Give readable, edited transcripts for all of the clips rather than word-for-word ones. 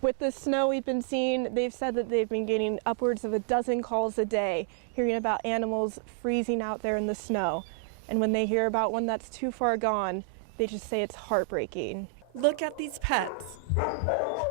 With the snow we've been seeing, they've said that they've been getting upwards of a dozen calls a day, hearing about animals freezing out there in the snow. And when they hear about one that's too far gone, they just say it's heartbreaking. Look at these pets.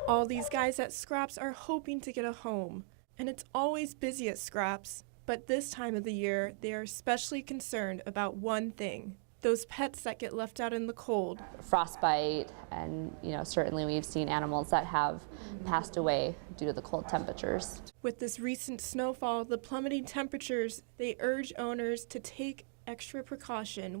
All these guys at Scraps are hoping to get a home. And it's always busy at Scraps. But this time of the year, they are especially concerned about one thing: those pets that get left out in the cold. Frostbite, and certainly we've seen animals that have passed away due to the cold temperatures. With this recent snowfall, the plummeting temperatures, they urge owners to take extra precaution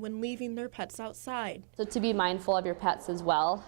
when leaving their pets outside. So to be mindful of your pets as well,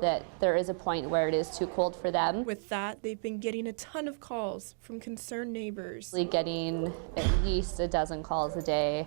that there is a point where it is too cold for them. With that, they've been getting a ton of calls from concerned neighbors. Getting at least a dozen calls a day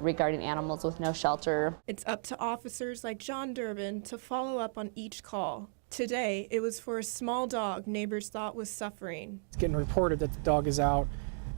regarding animals with no shelter. It's up to officers like John Durbin to follow up on each call. Today, it was for a small dog neighbors thought was suffering. It's getting reported that the dog is out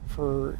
for,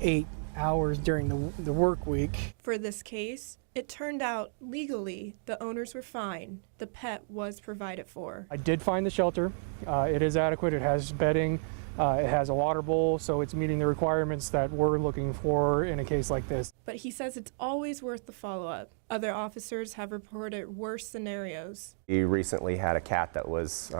8 hours during the work week. For this case, it turned out legally the owners were fine. The pet was provided for. I did find the shelter. It is adequate. It has bedding. It has a water bowl, so it's meeting the requirements that we're looking for in a case like this. But he says it's always worth the follow-up. Other officers have reported worse scenarios. We recently had a cat that was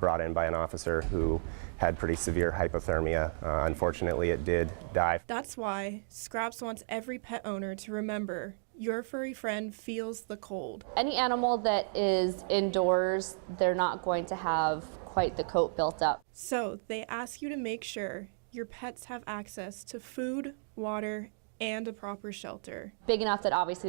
brought in by an officer who had pretty severe hypothermia. Unfortunately, it did die. That's why Scraps wants every pet owner to remember your furry friend feels the cold. Any animal that is indoors, they're not going to have quite the coat built up. So they ask you to make sure your pets have access to food, water, and a proper shelter. Big enough that obviously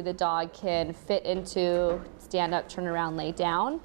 the dog can fit into, stand up, turn around, lay down,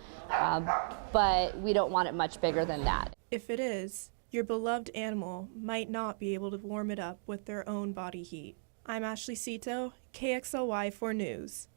but we don't want it much bigger than that. If it is, your beloved animal might not be able to warm it up with their own body heat. I'm Ashley Cito, KXLY4 News.